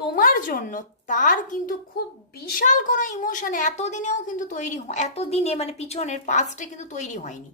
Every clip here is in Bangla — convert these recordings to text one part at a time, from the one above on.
তোমার জন্য তার কিন্তু খুব বিশাল কোনো ইমোশন এতদিনেও কিন্তু এতদিনে মানে পিছনের পাস্টে কিন্তু তৈরি হয়নি,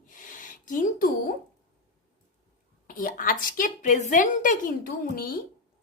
কিন্তু এই আজকে প্রেজেন্টে কিন্তু উনি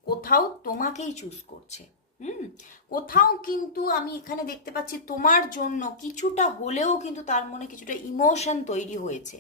কোথাও তোমাকেই চুজ করছে। হুম, কোথাও কিন্তু আমি এখানে দেখতে পাচ্ছি তোমার জন্য কিছুটা হলেও কিন্তু তার মনে কিছুটা ইমোশন তৈরি হয়েছে,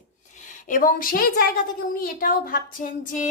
এবং সেই জায়গা থেকে উনি এটাও ভাবছেন যে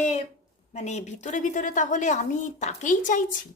মানে ভিতরে ভিতরে তাহলে আমি তাকেই চাইছি,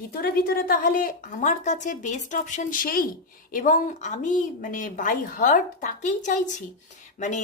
ভিতরে ভিতরে তাহলে আমার কাছে বেস্ট অপশন সেই, এবং আমি মানে বাই হার্ট তাকেই চাইছি। মানে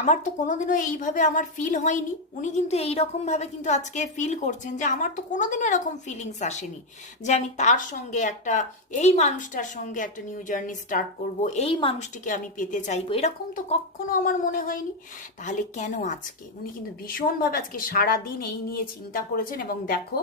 আমার তো কোনোদিনও এইভাবে আমার ফিল হয়নি, উনি কিন্তু এইরকমভাবে কিন্তু আজকে ফিল করছেন যে আমার তো কোনোদিনও এরকম ফিলিংস আসেনি যে আমি তার সঙ্গে একটা, এই মানুষটার সঙ্গে একটা নিউ জার্নি স্টার্ট করব, এই মানুষটিকে আমি পেতে চাইবো, এরকম তো কখনো আমার মনে হয়নি। তাহলে কেন আজকে উনি কিন্তু ভীষণভাবে আজকে সারাদিন এই নিয়ে চিন্তা করেছেন, এবং দেখো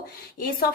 এসব